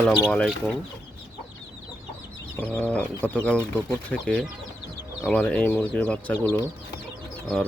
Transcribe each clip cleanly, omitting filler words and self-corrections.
আসসালামু আলাইকুম। গতকাল দুপুর থেকে আমার এই মুরগির বাচ্চাগুলো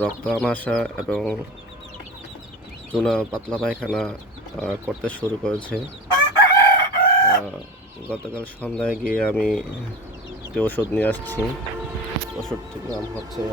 রক্ত আমাশা এবং চুনা পাতলা পায়খানা করতে শুরু করেছে। গতকাল সন্ধ্যায় গিয়ে আমি একটি ওষুধ নিয়ে আসছি। ওষুধটির নাম হচ্ছে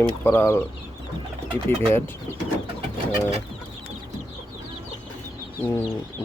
ইম্পরাল ইপিভেট।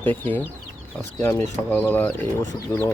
দেখি আজকে আমি সকালবেলা এই ওষুধগুলো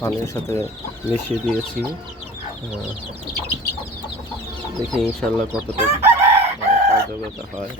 পানির সাথে মিশিয়ে দিয়েছি। দেখি ইনশাল্লাহ কতটুকু কার্যকর হয়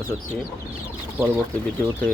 ওষুধটি। পরবর্তী ভিডিওতে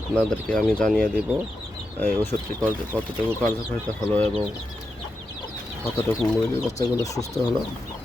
আপনাদেরকে আমি জানিয়ে দেব এই ওষুধটি কতটুকু কার্যকারিতা হলো এবং কতটুকু মুরগির বাচ্চাগুলো সুস্থ হলো।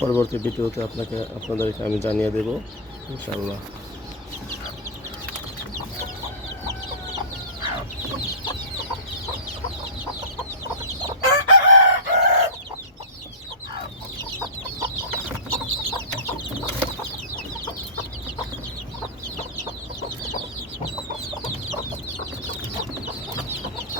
পরবর্তী ভিডিওতে আপনাদেরকে আমি জানিয়ে দেব ইনশাল্লাহ।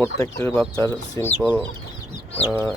প্রত্যেকটির বাচ্চার সিম্পল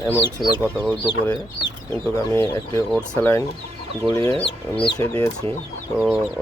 এমন ছিল গতকাল দুপুরে, কিন্তু আমি একটি ওট স্যালাইন গলিয়ে মিশিয়ে দিয়েছি। তো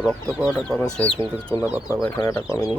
রক্ত পাওয়াটা কমেছে, কিন্তু চুনা পাতলা পায়খানাটা কমেনি।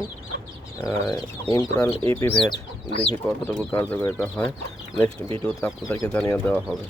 ইম্পরাল ইপিভেট দেখি কতটুকু কার্যকারিতা হয়। নেক্সট ভিডিওতে আপনাদেরকে জানিয়ে দেওয়া হবে।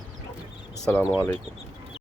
আসসালামু আলাইকুম।